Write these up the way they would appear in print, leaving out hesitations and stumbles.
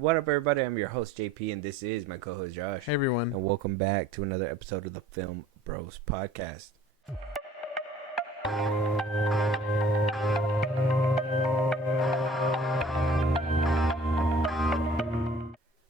What up, everybody? I'm your host, JP, and this is my co-host, Josh. Hey, everyone. And welcome back to another episode of the FilmBros podcast.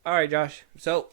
All right, Josh. So,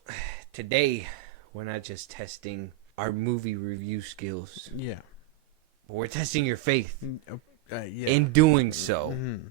today, we're not just testing our movie review skills. Yeah. We're testing your faith Yeah. in doing so, Mm-hmm.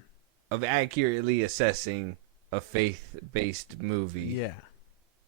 of accurately assessing a faith-based movie. Yeah.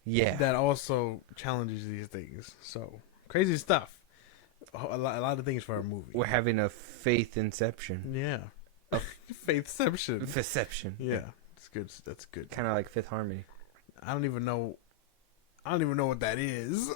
Yeah. That also challenges these things. So, crazy stuff. A lot of things for a movie. We're having a faith inception. Yeah. Faithception. Faithception. Yeah. It's good. That's good. Kind of like Fifth Harmony. I don't even know what that is.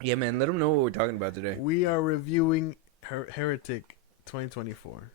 Yeah, man. Let them know what we're talking about today. We are reviewing Heretic 2024.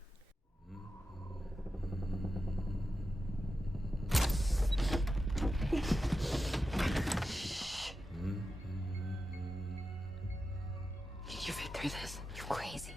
You fit through this? You're crazy.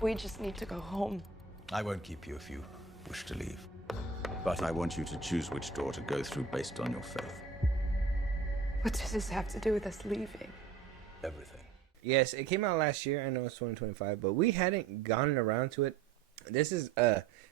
We just need to go home. I won't keep you if you wish to leave. But I want you to choose which door to go through based on your faith. What does this have to do with us leaving? Everything. Yes, it came out last year. I know it's 2025, but we hadn't gotten around to it. This is,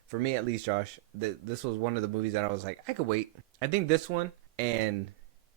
for me at least, Josh, this was one of the movies that I was like, I could wait. I think this one and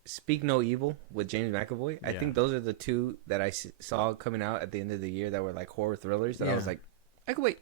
Speak No Evil with James McAvoy, I think those are the two that I saw coming out at the end of the year that were like horror thrillers that I was like, I could wait.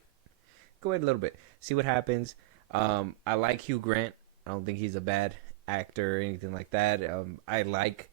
Go wait a little bit. See what happens. I like Hugh Grant. I don't think he's a bad actor or anything like that. I like,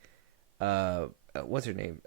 what's her name?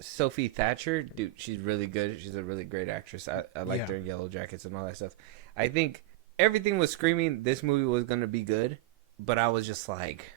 Sophie Thatcher. Dude, she's really good. She's a really great actress. I liked her in Yellow Jackets and all that stuff. I think everything was screaming this movie was going to be good, but I was just like...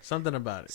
Something about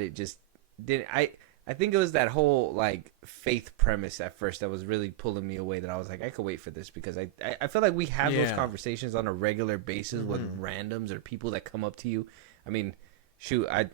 it just didn't... I think it was that whole like faith premise at first that was really pulling me away, that I was like, I could wait for this, because I feel like we have those conversations on a regular basis with randoms or people that come up to you. I mean, shoot, I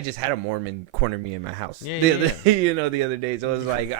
just had a Mormon corner me in my house, you know, the other day. So it was like,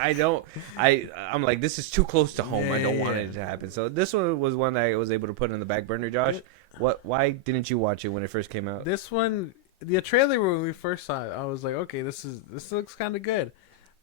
I'm like, this is too close to home. I don't want it to happen. So this one was one that I was able to put in the back burner. Josh, why didn't you watch it when it first came out? This one, the trailer when we first saw it, I was like, okay, this looks kind of good,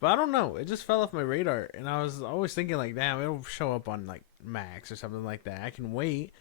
but I don't know, it just fell off my radar, and I was always thinking like, damn, it'll show up on like Max or something like that. I can wait,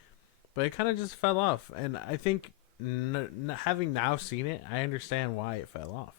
but it kind of just fell off, and I think having now seen it, I understand why it fell off.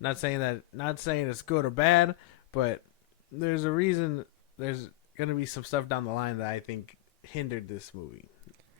Not saying it's good or bad, but there's a reason. There's gonna be some stuff down the line that I think hindered this movie,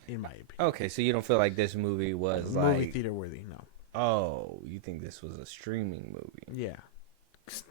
in my opinion. Okay, so you don't feel like this movie was movie theater worthy? No. Oh, you think this was a streaming movie? Yeah,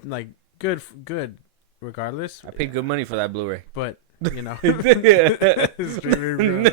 like good regardless. I paid good money for that Blu-ray, but you know, streaming,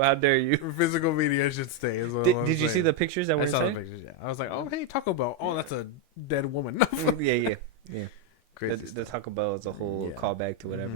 how dare you? Physical media should stay. Did you see the pictures that were inside? I saw the pictures. Yeah, I was like, oh hey, Taco Bell. Oh, that's a dead woman. yeah. Crazy. The Taco Bell is a whole callback to whatever.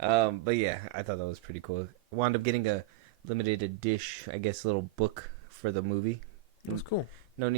But yeah, I thought that was pretty cool. Wound up getting a limited edition, I guess, little book for the movie. It was cool. Not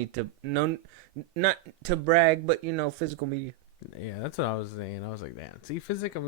to brag, but you know, physical media. Yeah, that's what I was saying. I was like, damn. See, physical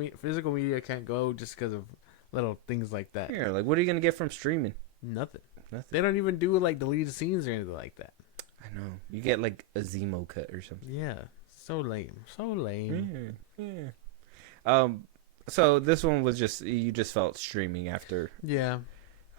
media can't go just because of little things like that. Yeah, like what are you gonna get from streaming? Nothing. They don't even do like deleted scenes or anything like that. I know. You get like a Zemo cut or something. Yeah, so lame. Yeah. So this one was you just felt streaming after. Yeah.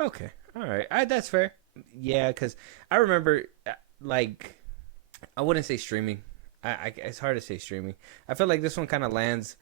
Okay. All right. That's fair. Yeah, because I remember, like, I wouldn't say streaming. It's hard to say streaming. I feel like this one kind of lands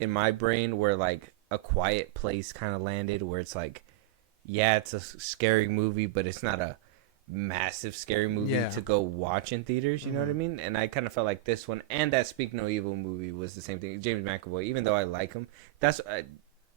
in my brain where like A Quiet Place kind of landed, where it's like, yeah, it's a scary movie, but it's not a massive scary movie to go watch in theaters. You know what I mean? And I kind of felt like this one and that Speak No Evil movie was the same thing. James McAvoy, even though I like him, that's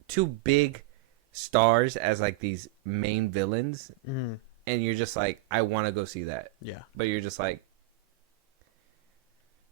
two big stars as like these main villains, and you're just like, I want to go see that. Yeah. But you're just like,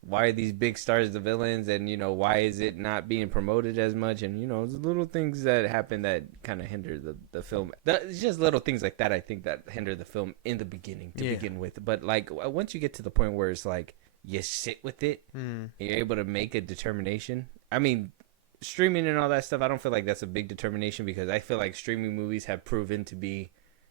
why are these big stars the villains, and you know, why is it not being promoted as much? And you know, the little things that happen that kind of hinder the film. It's just little things like that, I think, that hinder the film in the beginning to begin with. But like once you get to the point where it's like you sit with it. Mm. You're able to make a determination. I mean, streaming and all that stuff, I don't feel like that's a big determination because I feel like streaming movies have proven to be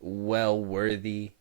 well worthy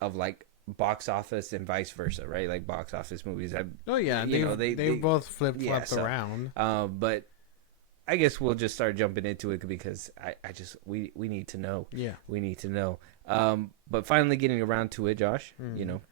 of like box office and vice versa, right? Like box office movies have, Oh yeah, they both flip flopped around. But I guess we'll just start jumping into it because I just we need to know. Yeah, we need to know. But finally getting around to it, Josh, you know,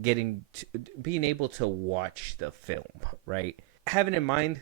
being able to watch the film, right? Having in mind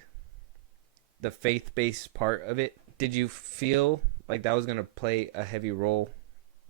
the faith-based part of it, did you feel like that was going to play a heavy role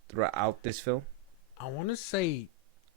throughout this film? I want to say,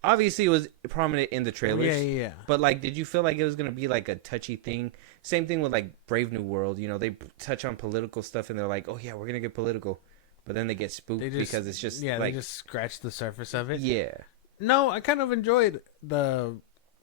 obviously it was prominent in the trailers. Yeah. But like, did you feel like it was going to be like a touchy thing? Same thing with like Brave New World. You know, they touch on political stuff and they're like, oh yeah, we're going to get political. But then they get spooked because it's just like, they just scratched the surface of it. Yeah. No, I kind of enjoyed the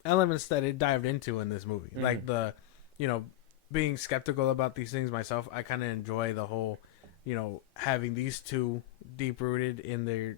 elements that it dived into in this movie. Mm-hmm. Like the, you know, being skeptical about these things myself. I kind of enjoy the whole, you know, having these two deep rooted in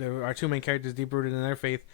our two main characters deep rooted in their faith,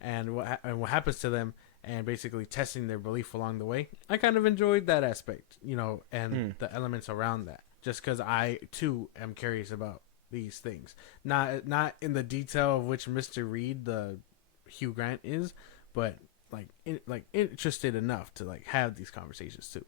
and what happens to them, and basically testing their belief along the way. I kind of enjoyed that aspect, you know, and the elements around that. Just because I too am curious about these things, not in the detail of which Mr. Reed, the Hugh Grant, is, but like interested enough to like have these conversations too.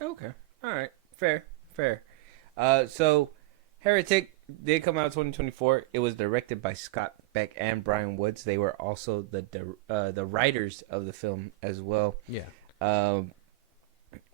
Okay. All right. Fair. So Heretic did come out in 2024. It was directed by Scott Beck and Brian Woods. They were also the writers of the film as well. Yeah.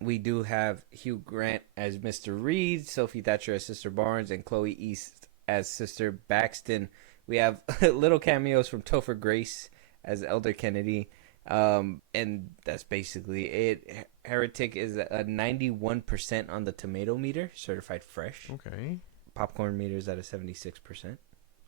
We do have Hugh Grant as Mr. Reed, Sophie Thatcher as Sister Barnes, and Chloe East as Sister Baxton. We have little cameos from Topher Grace as Elder Kennedy. And that's basically it. Heretic is a 91% on the tomato meter, certified fresh. Okay. Popcorn meter is at a 76%.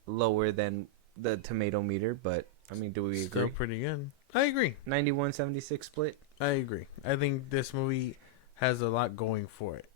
Lower than the tomato meter, but I mean, do we agree? Still pretty good. I agree. 91-76 split. I agree. I think this movie has a lot going for it,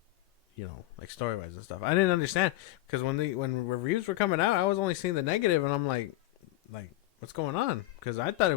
you know, like story-wise and stuff. I didn't understand because when reviews were coming out, I was only seeing the negative, and I'm like, what's going on? Because I thought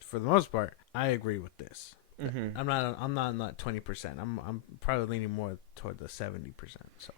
for the most part, I agree with this. Mm-hmm. I'm not 20%. I'm probably leaning more toward the 70%. So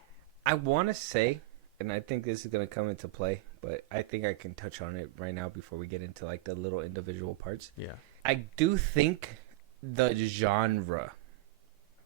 I want to say, and I think this is going to come into play, but I think I can touch on it right now before we get into like the little individual parts. Yeah. I do think the genre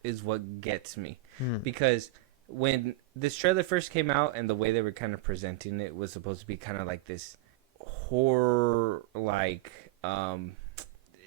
is what gets me because when this trailer first came out and the way they were kind of presenting it was supposed to be kind of like this horror, like how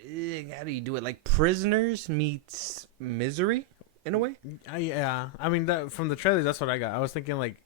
do you do it, like Prisoners meets Misery in a way. Yeah, I mean, that from the trailers, that's what I got. I was thinking like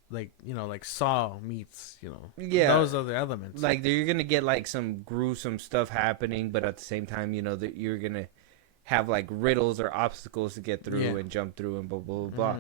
you know, like Saw meets, you know, those other elements. Like you're gonna get like some gruesome stuff happening, but at the same time, you know, that you're gonna have like riddles or obstacles to get through and jump through and blah blah blah.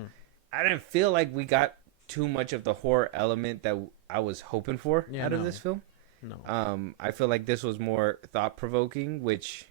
I didn't feel like we got too much of the horror element that I was hoping for out of this film. No. I feel like this was more thought provoking, which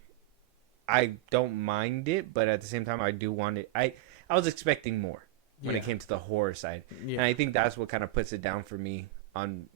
I don't mind it, but at the same time, I do want it. I was expecting more when it came to the horror side, and I think that's what kind of puts it down for me on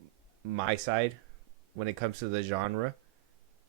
my side when it comes to the genre.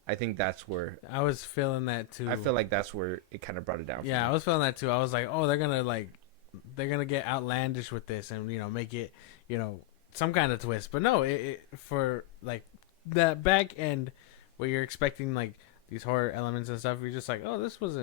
I think that's where I was feeling that too. I feel like that's where it kind of brought it down. Yeah, I was feeling that too. I was like, oh, they're gonna get outlandish with this, and you know, make it, you know, some kind of twist. But no, it for like that back end where you're expecting like these horror elements and stuff, you're just like, oh, this was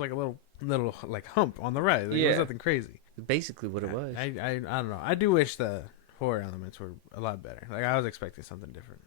like a little like hump on the ride. Like, it was nothing crazy. Basically what it was. I don't know. I do wish the horror elements were a lot better. Like I was expecting something different.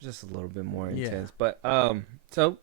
Just a little bit more intense. But so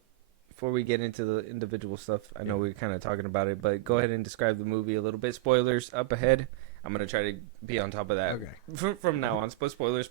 before we get into the individual stuff, I know we're kind of talking about it, but go ahead and describe the movie a little bit. Spoilers up ahead. I'm gonna try to be on top of that. Okay. From now on, spoilers.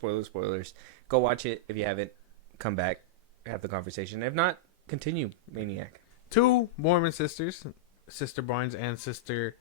Go watch it if you haven't. Come back, have the conversation. If not, continue, Maniac. Two Mormon sisters, Sister Barnes and Sister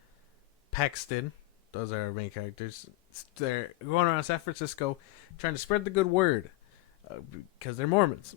Paxton. Those are our main characters. They're going around San Francisco trying to spread the good word because they're Mormons.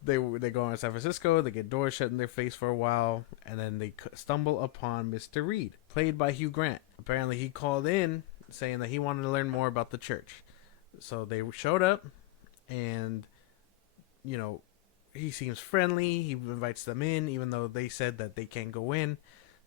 They go around San Francisco. They get doors shut in their face for a while, and then they stumble upon Mr. Reed, played by Hugh Grant. Apparently, he called in saying that he wanted to learn more about the church. So they showed up, and you know, he seems friendly. He invites them in, even though they said that they can't go in,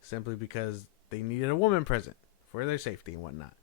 simply because they needed a woman present for their safety and whatnot.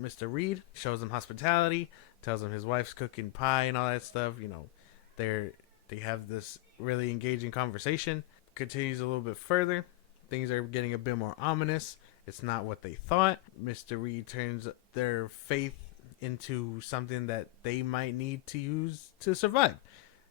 Mr. Reed shows them hospitality, tells them his wife's cooking pie and all that stuff. You know, they have this really engaging conversation. Continues a little bit further. Things are getting a bit more ominous. It's not what they thought. Mr. Reed turns their faith into something that they might need to use to survive,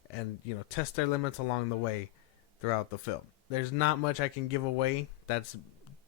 and you know, test their limits along the way throughout the film. There's not much I can give away. That's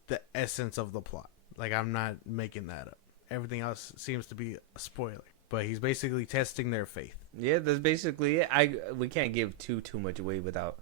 the essence of the plot. Like, I'm not making that up. Everything else seems to be a spoiler, but he's basically testing their faith. Yeah, that's basically it. We can't give too much away without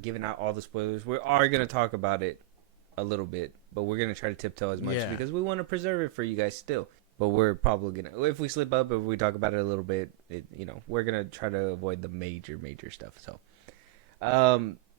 giving out all the spoilers. We are gonna talk about it a little bit, but we're gonna try to tiptoe as much because we want to preserve it for you guys still. But we're probably gonna, if we slip up, if we talk about it a little bit, we're gonna try to avoid the major stuff. So,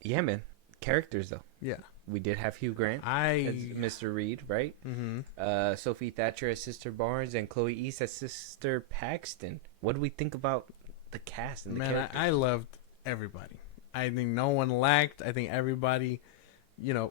yeah, man. Characters though. Yeah. We did have Hugh Grant as Mr. Reed, right? Mm-hmm. Sophie Thatcher as Sister Barnes and Chloe East as Sister Paxton. What do we think about the cast and the characters? I loved everybody. I think no one lacked. I think everybody,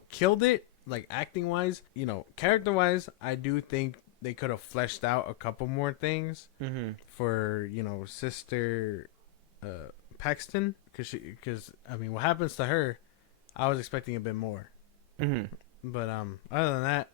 killed it. Like, acting wise, character wise, I do think they could have fleshed out a couple more things for Sister Paxton, because what happens to her, I was expecting a bit more. But other than that,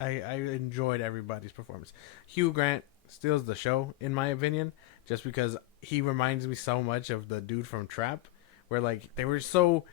I enjoyed everybody's performance. Hugh Grant steals the show, in my opinion, just because he reminds me so much of the dude from Trap, where like he was so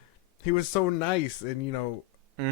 nice and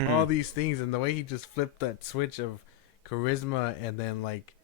all these things, and the way he just flipped that switch of charisma and then like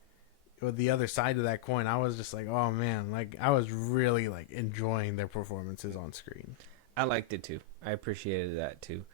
with the other side of that coin, I was just like, oh man, like I was really like enjoying their performances on screen. I liked it too. I appreciated that too.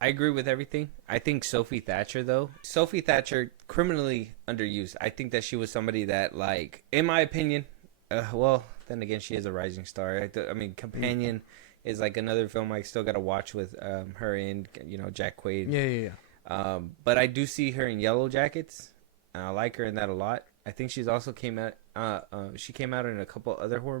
I agree with everything. I think Sophie Thatcher, criminally underused. I think that she was somebody that, like, in my opinion, well, then again, she is a rising star. Companion is like another film I still got to watch with her in, Jack Quaid. Yeah. But I do see her in Yellow Jackets, and I like her in that a lot. I think she's also came out in a couple other horror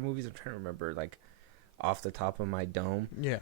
movies. I'm trying to remember, like, off the top of my dome. Yeah.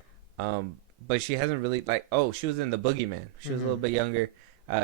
But she hasn't really, she was in The Boogeyman. She was a little bit younger.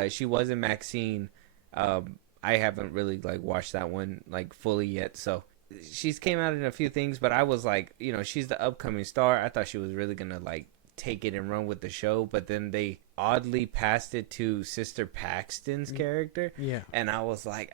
She was in Maxine. I haven't really, watched that one, fully yet. So she's came out in a few things, but I was like, she's the upcoming star. I thought she was really going to, take it and run with the show. But then they oddly passed it to Sister Paxton's character. Yeah. And I was like,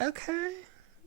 okay,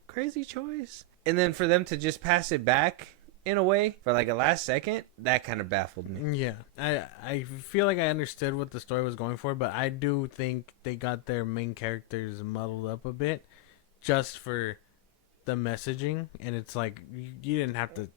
crazy choice. And then for them to just pass it back in a way for a last second, that kind of baffled me. Yeah, I feel like I understood what the story was going for, but I do think they got their main characters muddled up a bit just for the messaging, and it's like you didn't have to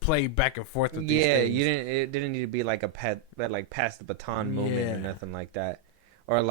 play back and forth with these things. It didn't need to be like a pass the baton moment or nothing like that, or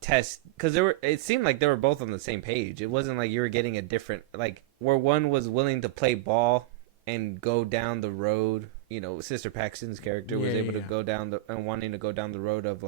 test, because it seemed like they were both on the same page. It wasn't like you were getting a different, where one was willing to play ball and go down the road. Sister Paxton's character was able to go down wanting to go down the road of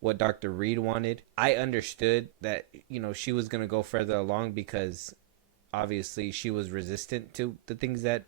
what Dr. Reed wanted. I understood that she was going to go further along because obviously she was resistant to the things that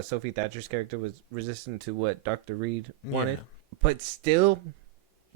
Sophie Thatcher's character was resistant to what Dr. Reed wanted. But still,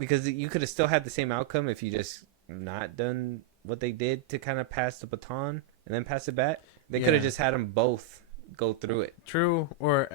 because you could have still had the same outcome if you just not done what they did to kind of pass the baton and then pass it back. They could have just had them both go through it. True. Or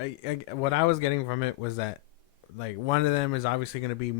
what I was getting from it was that one of them is obviously going to be,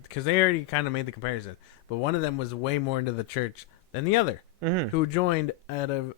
because they already kind of made the comparison, but one of them was way more into the church than the other, who joined out of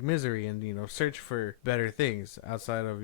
misery and search for better things outside of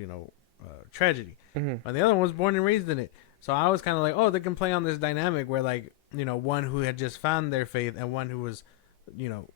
tragedy, and the other one was born and raised in it. So I was kind of like, oh, they can play on this dynamic where one who had just found their faith and one who was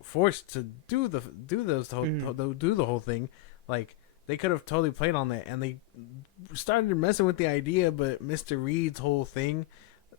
forced to do the whole thing. They could have totally played on that, and they started messing with the idea, but Mr. Reed's whole thing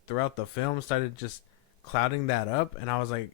throughout the film started just clouding that up, and I was like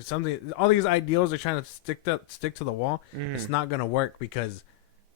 something, all these ideals are trying to stick to the wall. It's not gonna work because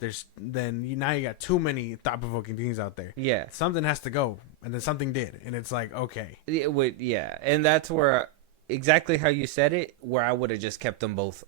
now you got too many thought-provoking things out there. Yeah, something has to go, and then something did, and it's like, okay, it would, and that's where exactly how you said it, where I would have just kept them both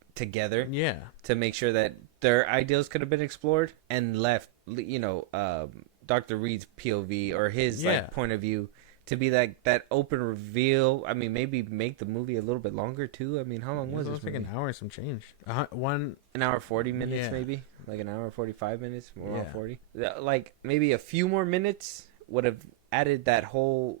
together Yeah. to make sure that their ideals could have been explored, and left, Dr. Reed's POV or his like point of view to be that open reveal. I mean, maybe make the movie a little bit longer too. I mean, how long was this like movie? an hour and some change. An hour 40 minutes, maybe like an hour 45 minutes, around 40. Like maybe a few more minutes would have added that whole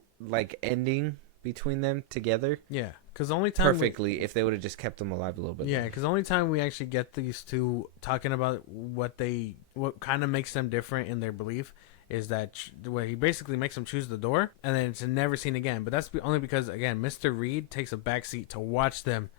like ending between them together. Yeah, because the only time perfectly if they would have just kept them alive a little bit. Yeah, because the only time we actually get these two talking about what kind of makes them different in their belief is that where he basically makes them choose the door, and then it's never seen again. But that's only because, again, Mr. Reed takes a backseat to watch them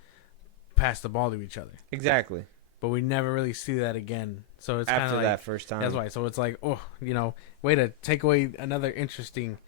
pass the ball to each other. Exactly. But we never really see that again. So it's after like, that first time. That's why. So it's like, way to take away another interesting,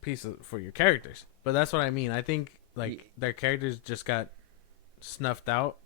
piece for your characters. But that's what I mean. I think like their characters just got snuffed out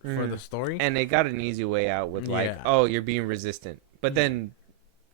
for the story, and they got an easy way out with like, oh, you're being resistant, but then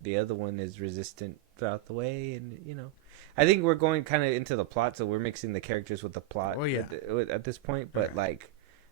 the other one is resistant throughout the way, and I think we're going kind of into the plot, so we're mixing the characters with the plot. At this point, but like,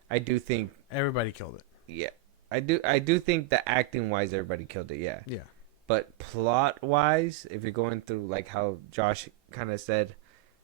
I do think everybody killed it. Yeah, I do think that acting wise, everybody killed it. Yeah. Yeah. But plot wise, if you're going through like how Josh kind of said,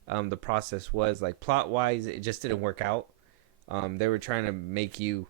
the process was like plot wise, it just didn't work out. They were trying to make you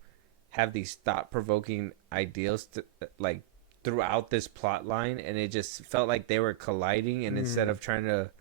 have these thought provoking ideals to, like throughout this plot line, and it just felt like they were colliding. And instead of trying to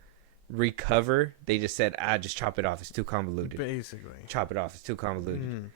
recover, they just said, just chop it off. It's too convoluted. Basically, chop it off. It's too convoluted.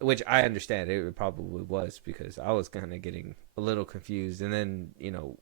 Which I understand. It probably was, because I was kind of getting a little confused. And then,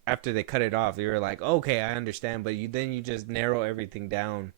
after they cut it off, you were like, okay, I understand. But then you just narrow everything down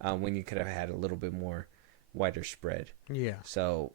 when you could have had a little bit more wider spread. Yeah. So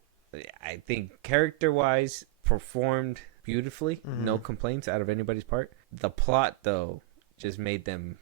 I think character-wise, performed beautifully. No complaints out of anybody's part. The plot, though, just made them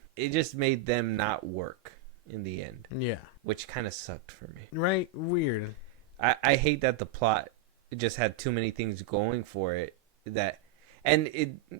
not work in the end. Yeah. Which kind of sucked for me. Right? Weird. I hate that the plot just had too many things going for it.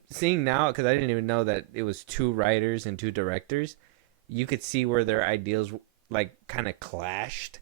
Seeing now, because I didn't even know that it was 2 writers and 2 directors, you could see where their ideals like kind of clashed,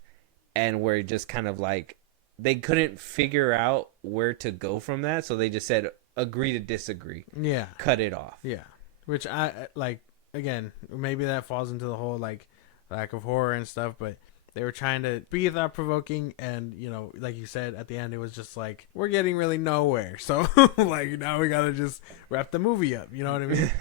and where just kind of like they couldn't figure out where to go from that, so they just said agree to disagree. Yeah. Cut it off. Yeah. Which I like, again, maybe that falls into the whole like lack of horror and stuff, but they were trying to be thought provoking, and like you said, at the end it was just like, we're getting really nowhere. So like now we gotta just wrap the movie up. You know what I mean?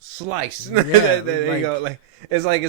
Slice. Yeah, there you go. Like it's like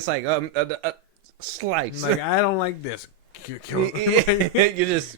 slice. Like, I don't like this. You just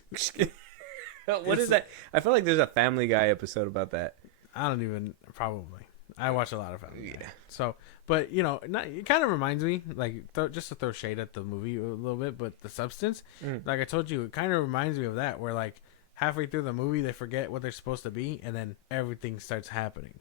what is that? I feel like there's a Family Guy episode about that. I don't even, probably. I watch a lot of Family Guy. Yeah. So, but it kind of reminds me, like, just to throw shade at the movie a little bit, but the substance, like I told you, it kind of reminds me of that, where like halfway through the movie they forget what they're supposed to be, and then everything starts happening.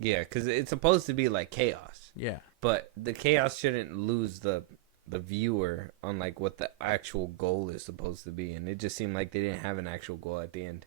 Yeah, because it's supposed to be like chaos. Yeah. But the chaos shouldn't lose the viewer on like what the actual goal is supposed to be, and it just seemed like they didn't have an actual goal at the end.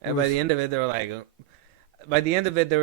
And by the end of it, they were like,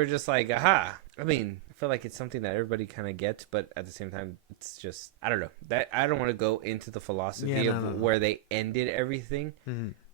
just like, aha. I mean, I feel like it's something that everybody kind of gets, but at the same time, it's just, I don't know. That I don't want to go into the philosophy of where they ended everything.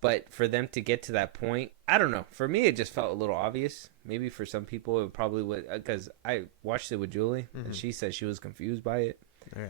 But for them to get to that point, I don't know. For me, it just felt a little obvious. Maybe for some people, it probably would, because I watched it with Julie, and she said she was confused by it. Yeah.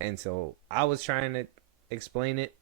And so I was trying to explain it.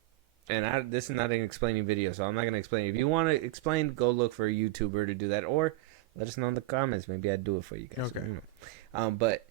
And this is not an explaining video, so I'm not going to explain it. If you want to explain, go look for a YouTuber to do that, or let us know in the comments. Maybe I'd do it for you guys. Okay. But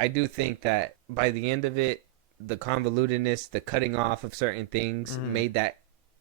I do think that by the end of it, the convolutedness, the cutting off of certain things made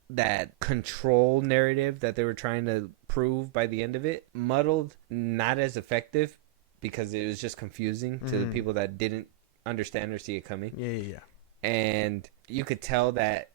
that control narrative that they were trying to prove by the end of it muddled, not as effective, because it was just confusing to the people that didn't understand or see it coming. Yeah. And you could tell that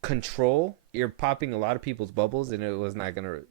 control, you're popping a lot of people's bubbles, and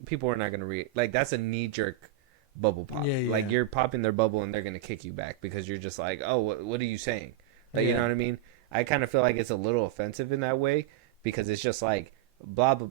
people are not gonna react. Like, that's a knee-jerk bubble pop. Like, you're popping their bubble and they're gonna kick you back, because you're just like, oh, what are you saying? Like, you know what I mean? I kind of feel like it's a little offensive in that way, because it's just like blah blah.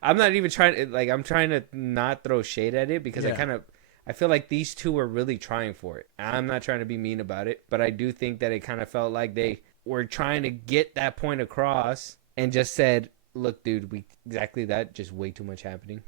I'm not even trying to, like, I'm trying to not throw shade at it, because I feel like these two were really trying for it. I'm not trying to be mean about it, but I do think that it kind of felt like they were trying to get that point across, and just said, look, dude, we exactly that. Just way too much happening.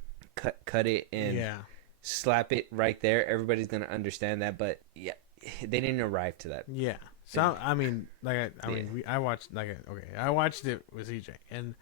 Cut it and slap it right there. Everybody's gonna understand that. But yeah, they didn't arrive to that. Yeah. So I mean, like I watched I watched it with CJ, and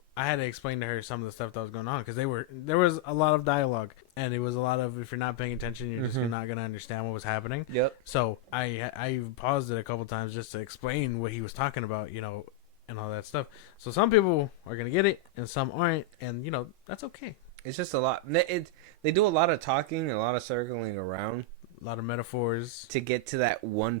I had to explain to her some of the stuff that was going on because there was a lot of dialogue, and it was a lot of, if you're not paying attention, you're just not gonna understand what was happening. Yep. So I paused it a couple times just to explain what he was talking about, you know, and all that stuff. So some people are gonna get it, and some aren't, and you know that's okay. It's just a lot. They do a lot of talking, a lot of circling around, A lot of metaphors to get to that one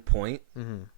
point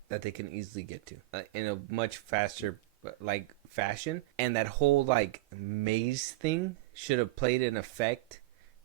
that they can easily get to in a much faster like fashion. And that whole like maze thing should have played an effect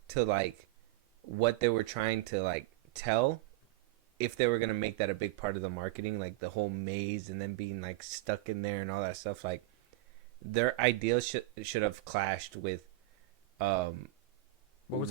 to like what they were trying to like tell, if they were gonna make that a big part of the marketing, like the whole maze and then being like stuck in there and all that stuff. Like their ideals should have clashed with what was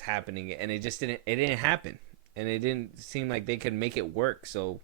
happening, and it just didn't happen, and it didn't seem like they could make it work, so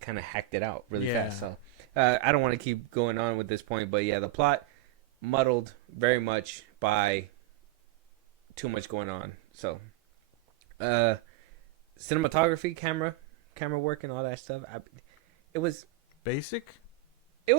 kind of hacked it out really fast. So I don't want to keep going on with this point, but yeah, the plot muddled very much by too much going on. So cinematography, camera work and all that stuff, it was basic. There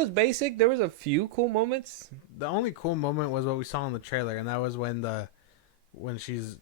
was a few cool moments. The only cool moment was what we saw in the trailer, and that was when she's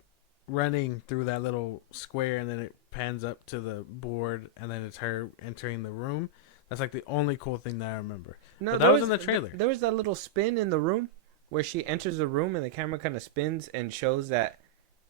running through that little square, and then it pans up to the board, and then it's her entering the room. That's like the only cool thing that I remember. No, but that was in the trailer. There was that little spin in the room where she enters the room, and the camera kind of spins and shows that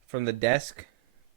from the desk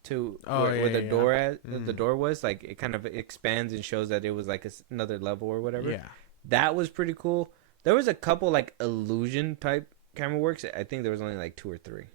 to where the door the door was, like it kind of expands and shows that it was like another level or whatever. Yeah. That was pretty cool. There was a couple like illusion type camera works. I think there was only like 2 or 3.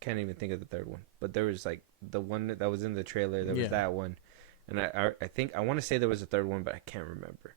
Can't even think of the third one. But there was like the one that was in the trailer. There was that one, and I think I want to say there was a third one, but I can't remember.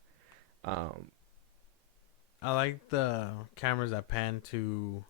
I like the cameras that pan to,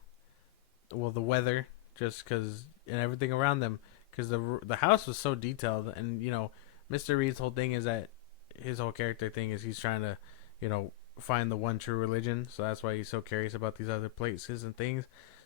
well, the weather, just because, and everything around them, because the house was so detailed, and you know, Mr. Reed's whole thing is that his whole character thing is he's trying to, you know, find the one true religion. So that's why he's so curious about these other places and things.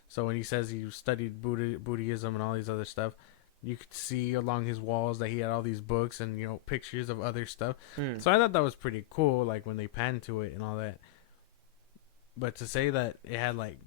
So when he says he studied Buddhism and all these other stuff, you could see along his walls that he had all these books and, you know, pictures of other stuff. So I thought that was pretty cool, like when they panned to it and all that. But to say that it had like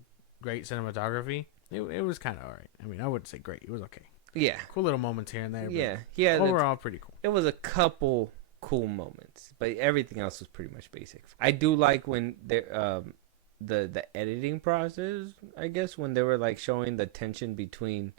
great cinematography, it was kind of alright. I mean, I wouldn't say great. It was okay. Yeah. Cool little moments here and there. Yeah. Overall, pretty cool. It was a couple cool moments, but everything else was pretty much basic. I do like when the editing process, I guess, when they were like showing the tension between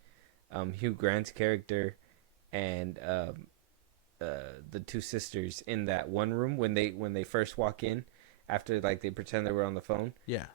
Hugh Grant's character and the two sisters in that one room when they first walk in after like they pretend they were on the phone. Yeah.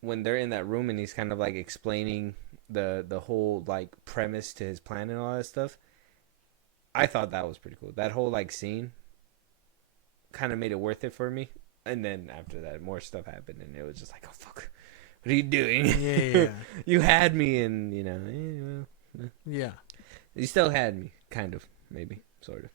When they're in that room and he's kind of like explaining the whole like premise to his plan and all that stuff. I thought that was pretty cool. That whole like scene kind of made it worth it for me. And then after that, more stuff happened, and it was just like, oh fuck, what are you doing? Yeah. You had me, and you know, yeah, you still had me, kind of, maybe, sort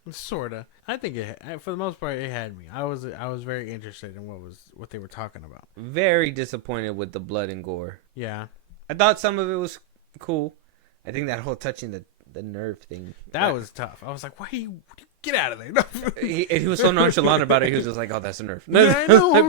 of. I think for the most part, it had me. I was very interested in what they were talking about. Very disappointed with the blood and gore. Yeah, I thought some of it was cool. I think that whole touching the nerve thing, that was tough. I was like, why do you get out of there? he was so nonchalant about it. He was just like, "Oh, that's a nerve." Yeah, I know. I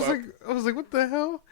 was like, what the hell?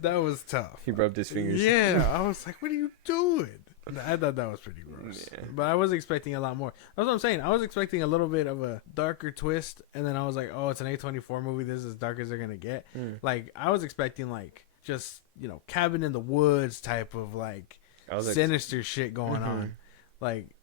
That was tough. He rubbed his fingers. Yeah, I was like, what are you doing? I thought that was pretty gross. Yeah. But I was expecting a lot more. That's what I'm saying. I was expecting a little bit of a darker twist, and then I was like, oh, it's an A24 movie. This is as dark as they're gonna get. Like I was expecting like just, you know, cabin in the woods type of like sinister shit going on. Like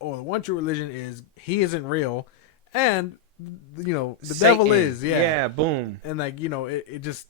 oh, the one true religion is he isn't real. And, you know, the Satan. devil is, yeah, boom. And, like, you know, it just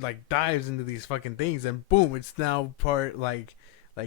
like dives into these fucking things, and boom, it's now part, like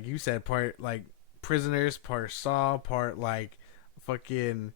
you said, part, like, prisoners, part Saw, part, like, fucking,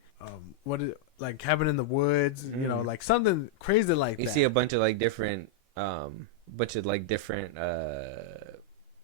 like, cabin in the woods, you know, like, something crazy like that. You see a bunch of, like, different,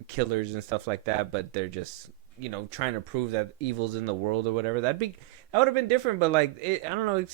killers and stuff like that, but they're just you know, trying to prove that evil's in the world or whatever. That would have been different, but like I don't know,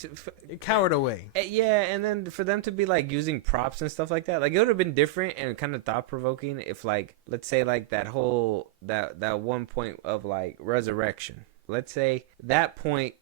It cowered away. yeah, and then for them to be like using props and stuff like that, like it would have been different and kind of thought provoking if, like, let's say like that whole that one point of like resurrection. Let's say that point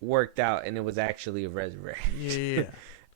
worked out and it was actually a resurrection. Yeah.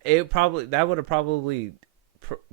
That would have probably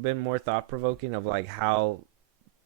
been more thought provoking of like how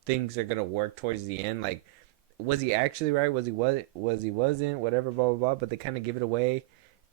things are gonna work towards the end. Like, was he actually right? Was he wasn't? Whatever, blah blah blah. But they kind of give it away,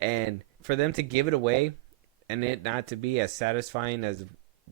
and for them to give it away, and it not to be as satisfying as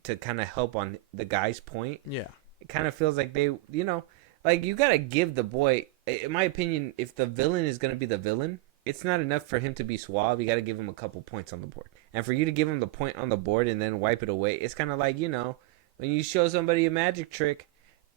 to kind of help on the guy's point. Yeah. It kind of feels like they, you know, like you gotta give the boy. In my opinion, if the villain is gonna be the villain, it's not enough for him to be suave. You got to give him a couple points on the board. And for you to give him the point on the board and then wipe it away, it's kind of like, you know, when you show somebody a magic trick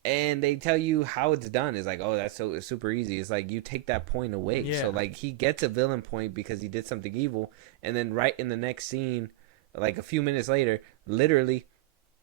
and they tell you how it's done. It's like, oh, that's it's super easy. It's like you take that point away. Yeah. So, like, he gets a villain point because he did something evil. And then right in the next scene, like a few minutes later, literally,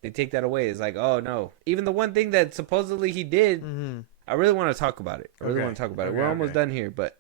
they take that away. It's like, oh, no. Even the one thing that supposedly he did, I really want to talk about it. We're almost done here, but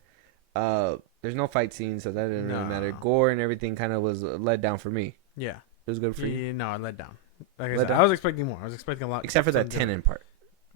there's no fight scene, so that didn't really matter. Gore and everything kind of was let down for me. Yeah. It was good for you? No, I let down. Like I said, I was expecting more. I was expecting a lot. Except for that tenon part,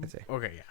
I'd say. Okay, yeah.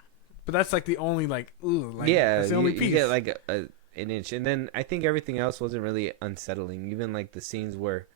But that's like the only, like, yeah, that's the only piece. You get like an inch. And then I think everything else wasn't really unsettling. Even like the scenes where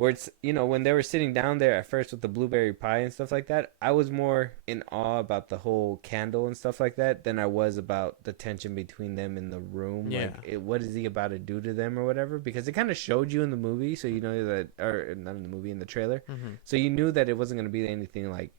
it's, you know, when they were sitting down there at first with the blueberry pie and stuff like that, I was more in awe about the whole candle and stuff like that than I was about the tension between them in the room. Yeah. Like, what is he about to do to them or whatever? Because it kind of showed you in the movie, so you know that, or not in the movie, in the trailer. So you knew that it wasn't going to be anything like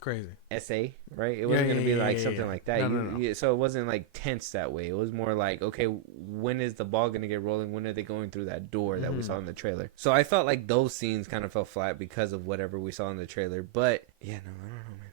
crazy SA, right? It wasn't going to be like something like that. No. So it wasn't like tense that way. It was more like, okay, when is the ball going to get rolling? When are they going through that door that we saw in the trailer? So I felt like those scenes kind of fell flat because of whatever we saw in the trailer. But yeah, no,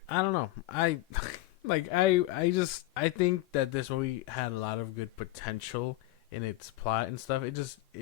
I don't know, man. I don't know. I think that this movie had a lot of good potential in its plot and stuff. They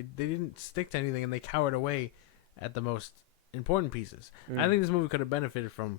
didn't stick to anything, and they cowered away at the most important pieces. I think this movie could have benefited from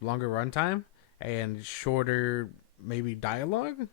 longer runtime and shorter maybe dialogue,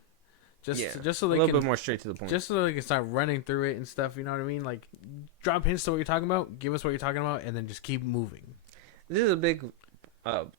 just so they a little can bit more straight to the point, just so they can start running through it and stuff. You know what I mean? Like, drop hints to what you're talking about, give us what you're talking about, and then just keep moving. This is a big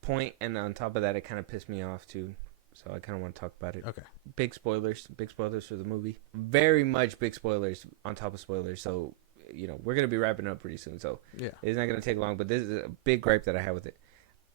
point, and on top of that, it kind of pissed me off too. So I kind of want to talk about it. Okay. Big spoilers for the movie. Very much big spoilers on top of spoilers. So, you know, we're gonna be wrapping up pretty soon. So yeah, it's not gonna take long. But this is a big gripe that I have with it.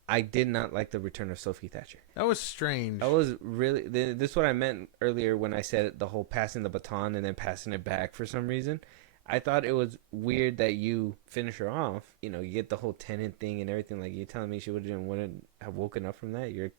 I did not like the return of Sophie Thatcher. That was strange. I was really... This is what I meant earlier when I said the whole passing the baton and then passing it back for some reason. I thought it was weird that you finish her off. You know, you get the whole tenant thing and everything. Like, you're telling me she wouldn't have woken up from that? You're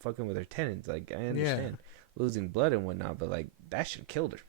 fucking with her tenants. Like, I understand. Losing blood and whatnot, but, like, that should have killed her.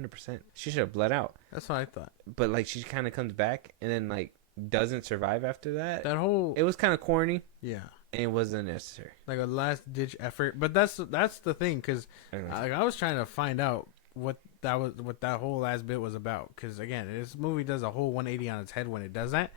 100%. She should have bled out. That's what I thought. But, like, she kind of comes back and then, like, doesn't survive after that. It was kind of corny. Yeah, and it wasn't necessary, like a last ditch effort. But that's the thing, because I was trying to find out what that whole last bit was about, because again, this movie does a whole 180 on its head when it does that,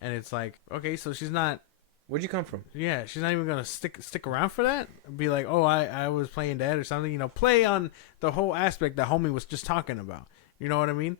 and it's like, okay, so she's not... Where'd you come from? Yeah, she's not even gonna stick around for that. Be like, oh, I was playing dead or something, you know, play on the whole aspect that homie was just talking about, you know what I mean?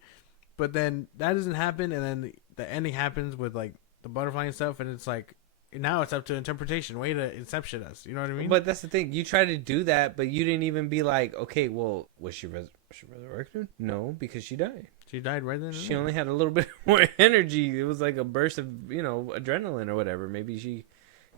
But then that doesn't happen, and then the ending happens with like the butterfly and stuff, and it's like, now it's up to interpretation. Way to inception us, you know what I mean? But that's the thing. You try to do that, but you didn't even be like, okay, well, was she resurrected? No, because she died. She died right then. She only had a little bit more energy. It was like a burst of, you know, adrenaline or whatever. Maybe she,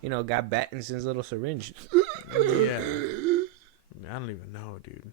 you know, got Battinson's little syringe. Yeah, I don't even know, dude.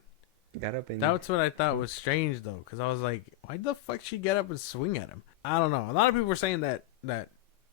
Got up and... That's what I thought was strange, though, because I was like, why the fuck she get up and swing at him? I don't know. A lot of people were saying that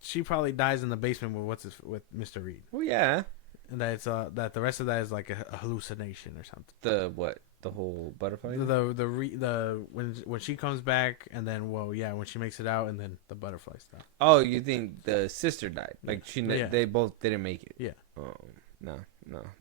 she probably dies in the basement with Mr. Reed. Well, yeah. And that it's that the rest of that is like a hallucination or something. The what? The whole butterfly? When she comes back, and then when she makes it out, and then the butterfly stuff. Oh, you think the sister died? Like they both didn't make it. Yeah. Oh. No.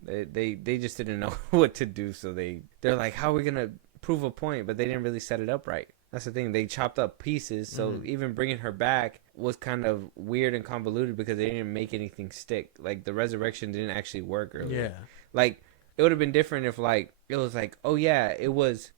They just didn't know what to do, so they're like, how are we gonna prove a point? But they didn't really set it up right. That's the thing. They chopped up pieces, so even bringing her back was kind of weird and convoluted because they didn't make anything stick. Like, the resurrection didn't actually work earlier. Yeah. Like, it would have been different if like it was like, oh yeah, it was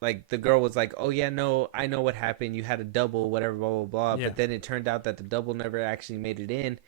like the girl was like, oh yeah, no, I know what happened. You had a double, whatever, blah blah blah. Yeah. But then it turned out that the double never actually made it in,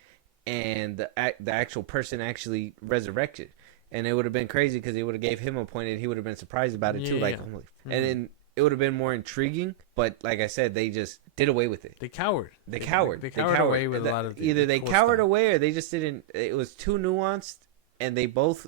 and the actual person actually resurrected. And it would have been crazy because it would have gave him a point, and he would have been surprised about it too. Yeah, Like, yeah. holy. And then it would have been more intriguing. But like I said, they just did away with it. They cowered. They cowered. They cowered away with a lot of either they cool cowered stuff. away or they just didn't. It was too nuanced, and they both,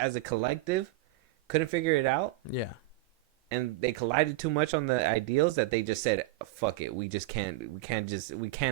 as a collective, couldn't figure it out. Yeah. And they collided too much on the ideals that they just said, "Fuck it, we can't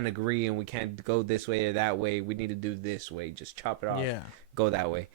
agree, and we can't go this way or that way. We need to do this way. Just chop it off. Yeah. Go that way."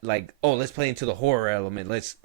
Like, oh, let's play into the horror element. Let's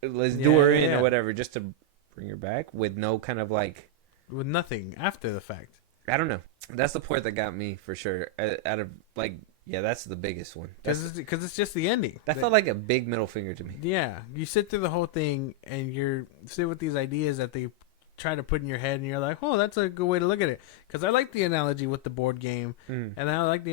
do her in or whatever, just to bring her back with no kind of like, with nothing after the fact. I don't know. That's the part that got me for sure. Out of like, yeah, that's the biggest one. Because it's just the ending. That felt like a big middle finger to me. Yeah, you sit through the whole thing and you're sit with these ideas that they try to put in your head, and you're like, oh, that's a good way to look at it. Because I like the analogy with the board game, and I like the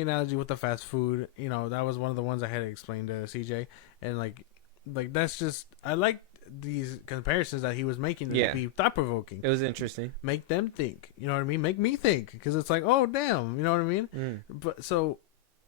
analogy with the fast food. You know, that was one of the ones I had to explain to CJ, and like that's just, I like these comparisons that he was making to be thought provoking. It was interesting. Make them think. You know what I mean? Make me think, because it's like, oh damn, you know what I mean? But so,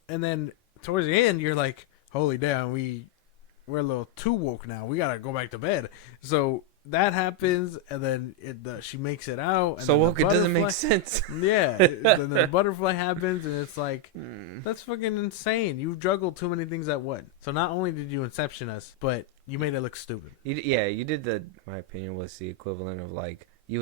and then towards the end, you're like, holy damn, we're a little too woke now. We gotta go back to bed. So that happens, and then she makes it out. And so woke, it doesn't make sense. Yeah, then the butterfly happens, and it's like, that's fucking insane. You juggled too many things at once. So not only did you Inception us, but you made it look stupid. You did my opinion was the equivalent of like you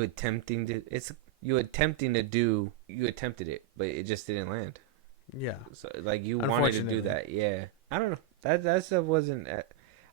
attempted it, but it just didn't land. Yeah. So like you wanted to do that. Yeah. I don't know. That stuff wasn't.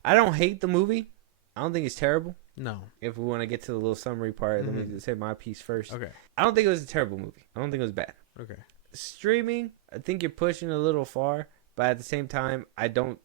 I don't hate the movie. I don't think it's terrible. No. If we want to get to the little summary part, let me say my piece first. Okay. I don't think it was a terrible movie. I don't think it was bad. Okay. Streaming, I think you're pushing a little far, but at the same time, I don't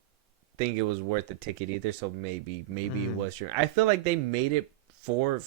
think it was worth the ticket either. So maybe it was streaming. I feel like they made it for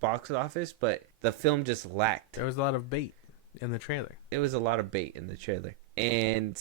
box office, but the film just lacked. There was a lot of bait in the trailer. It was a lot of bait in the trailer, and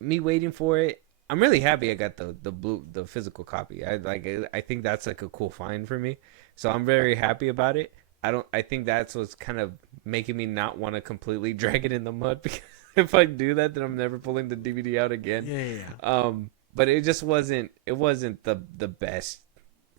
me waiting for it. I'm really happy I got the physical copy. I think that's like a cool find for me. So I'm very happy about it. I think that's what's kind of making me not want to completely drag it in the mud, because if I do that, then I'm never pulling the DVD out again. Yeah. But it just wasn't the best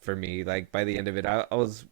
for me. Like by the end of it, I was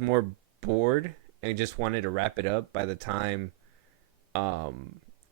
more bored and just wanted to wrap it up by the time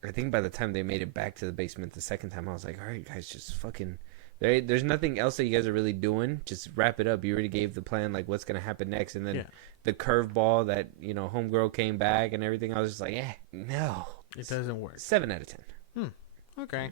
I think by the time they made it back to the basement the second time, I was like, all right, guys, just fucking... There's nothing else that you guys are really doing. Just wrap it up. You already gave the plan, like, what's going to happen next. And then the curveball that, homegirl came back and everything, I was just like, no. It doesn't work. 7 out of 10. Okay.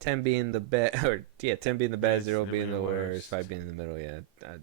10 being the best, 10 being the best, 0 being the worst, 5 being in the middle,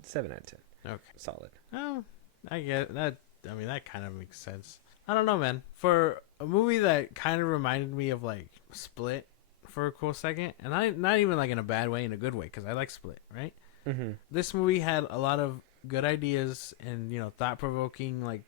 7 out of 10. Okay. Solid. Oh, I get that. I mean, that kind of makes sense. I don't know, man. For a movie that kind of reminded me of like Split for a cool second, and not even like in a bad way, in a good way, because I like Split, right? Mm-hmm. This movie had a lot of good ideas and thought-provoking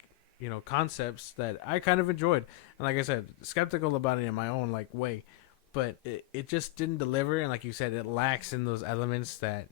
concepts that I kind of enjoyed. And like I said, skeptical about it in my own like way, but it just didn't deliver. And like you said, it lacks in those elements that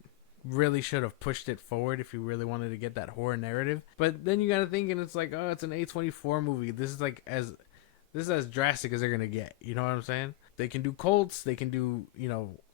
really should have pushed it forward if you really wanted to get that horror narrative. But then you got to think, and it's like, oh, it's an A24 movie. This is as drastic as they're gonna get. You know what I'm saying? They can do cults, they can do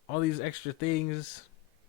all these extra things,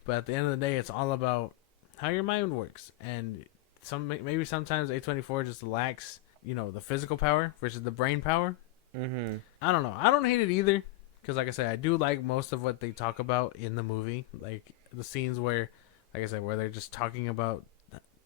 but at the end of the day, it's all about how your mind works. And maybe sometimes A24 just lacks the physical power versus the brain power. Mm-hmm. I don't know. I don't hate it either, because like I said, I do like most of what they talk about in the movie, like the scenes where, like I said, where they're just talking about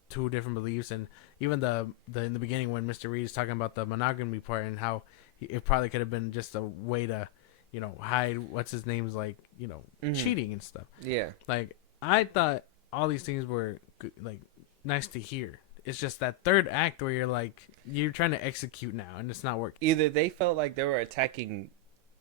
two different beliefs, and even the in the beginning when Mr. Reed is talking about the monogamy part and how it probably could have been just a way to, hide what's his name's cheating and stuff. Yeah. Like I thought all these things were good, like nice to hear. It's just that third act where you're like, you're trying to execute now and it's not working. Either they felt like they were attacking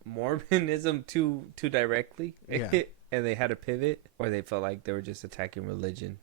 Mormonism too directly, and they had to pivot, or they felt like they were just attacking religion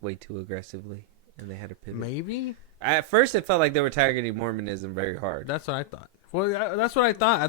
way too aggressively, and they had to pivot. Maybe at first it felt like they were targeting Mormonism very hard. That's what I thought. Well, that's what I thought. I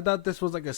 thought this was like a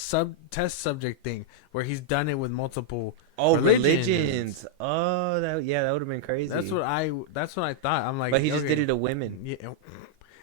test subject thing where he's done it with multiple. Religions. Oh, that would have been crazy. That's what I thought. I'm like, but he just did it to women.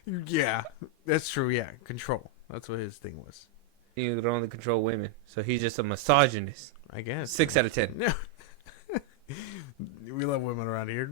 Yeah, that's true. Yeah, control. That's what his thing was. You can only control women, so he's just a misogynist. I guess 6 out of 10. We love women around here.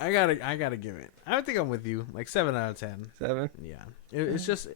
I gotta give it. I think I'm with you. Like 7 out of 10. 7. Yeah, it's just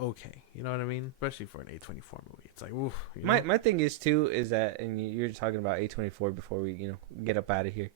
okay. You know what I mean? Especially for an A24 movie, it's like oof. You know? My thing is too is that, and you're talking about A24 before we get up out of here.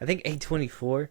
I think A24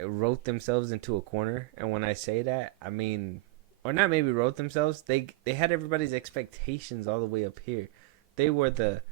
wrote themselves into a corner, and when I say that, I mean, or not maybe wrote themselves. They had everybody's expectations all the way up here. They were the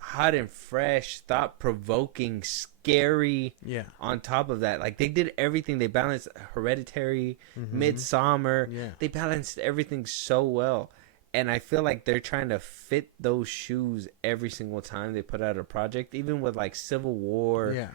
hot and fresh, thought-provoking, scary. Yeah. On top of that, like they did everything. They balanced Hereditary, Midsommar. Yeah. They balanced everything so well, and I feel like they're trying to fit those shoes every single time they put out a project. Even with like Civil War,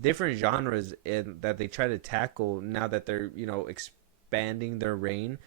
different genres that they try to tackle. Now that they're expanding their reign.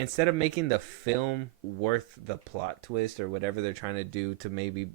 Instead of making the film worth the plot twist or whatever they're trying to do to maybe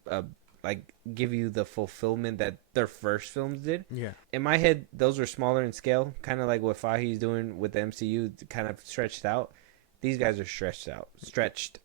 like give you the fulfillment that their first films did. Yeah. In my head, those were smaller in scale, kind of like what Fahi's doing with the MCU, kind of stretched out. These guys are stretched out. Stretched,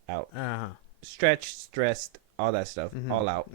stressed, all that stuff, all out.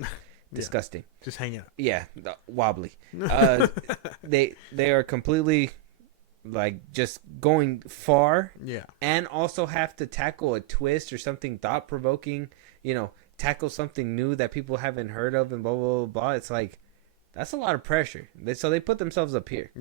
Disgusting. Just hanging out. Yeah, wobbly. They are completely like just going far, and also have to tackle a twist or something thought-provoking, tackle something new that people haven't heard of, and blah blah blah blah. It's like that's a lot of pressure. So they put themselves up here.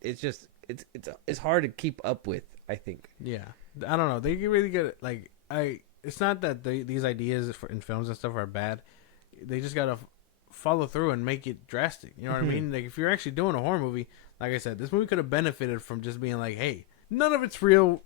It's hard to keep up with, I think. I don't know, they get really good it's not that these ideas in films and stuff are bad. They just gotta follow through and make it drastic. You know what I mean? Like if you're actually doing a horror movie, like I said, this movie could have benefited from just being like, hey, none of it's real.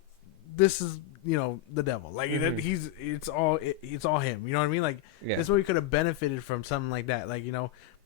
This is, the devil. Like it's all him. You know what I mean? Like this movie could have benefited from something like that. Like,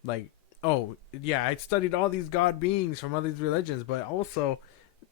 like, oh yeah, I studied all these god beings from all these religions, but also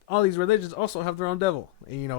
all these religions also have their own devil. And,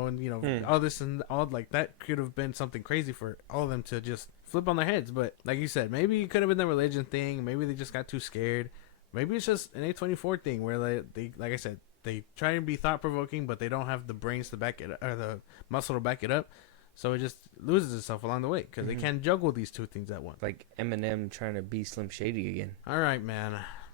all this and all, like that could have been something crazy for all of them to just flip on their heads. But like you said, maybe it could have been the religion thing. Maybe they just got too scared. Maybe it's just an A24 thing where they like I said, they try and be thought-provoking, but they don't have the brains to back it up, or the muscle to back it up. So it just loses itself along the way because they can't juggle these two things at once. Like Eminem trying to be Slim Shady again. All right, man.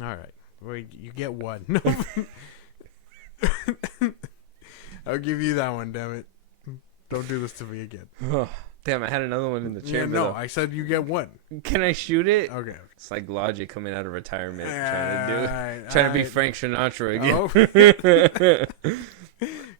All right. Well, you get one. I'll give you that one, damn it. Don't do this to me again. Damn, I had another one in the chamber. Yeah, no, I said you get one. Can I shoot it? Okay. It's like Logic coming out of retirement, trying to be Frank Sinatra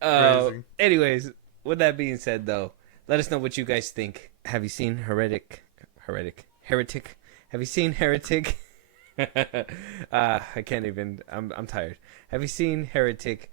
again. Anyways, with that being said, though, let us know what you guys think. Have you seen Heretic? Have you seen Heretic? I can't even. I'm tired. Have you seen Heretic?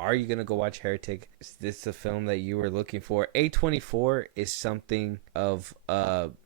Are you going to go watch Heretic? Is this a film that you were looking for? A24 is something of,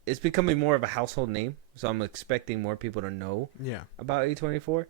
it's becoming more of a household name. So I'm expecting more people to know about A24.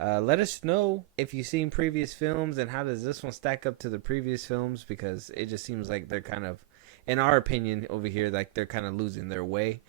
Let us know if you've seen previous films and how does this one stack up to the previous films, because it just seems like they're kind of, in our opinion over here, like they're kind of losing their way.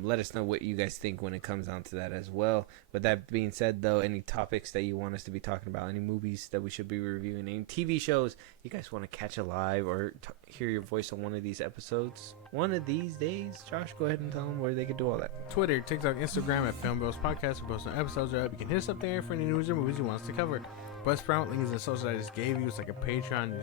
Let us know what you guys think when it comes down to that as well. With that being said, though, any topics that you want us to be talking about, any movies that we should be reviewing, any TV shows you guys want to catch alive or hear your voice on one of these episodes one of these days, Josh, go ahead and tell them where they can do all that. Twitter, TikTok, Instagram at FilmBros Podcast. We're posting episodes are up. You can hit us up there for any news or movies you want us to cover. Buzzsprout, link is in the social that I just gave you. It's like a Patreon. You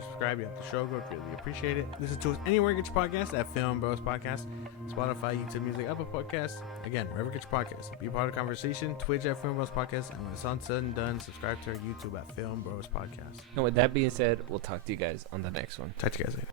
subscribe, you have the show code. Really appreciate it. Listen to us anywhere you get your podcast at FilmBros Podcast, Spotify, YouTube Music, Apple Podcasts. Again, wherever you get your podcasts. Be a part of the conversation. Twitch at FilmBros Podcast. And when it's all said and done, subscribe to our YouTube at FilmBros Podcast. And with that being said, we'll talk to you guys on the next one. Talk to you guys later.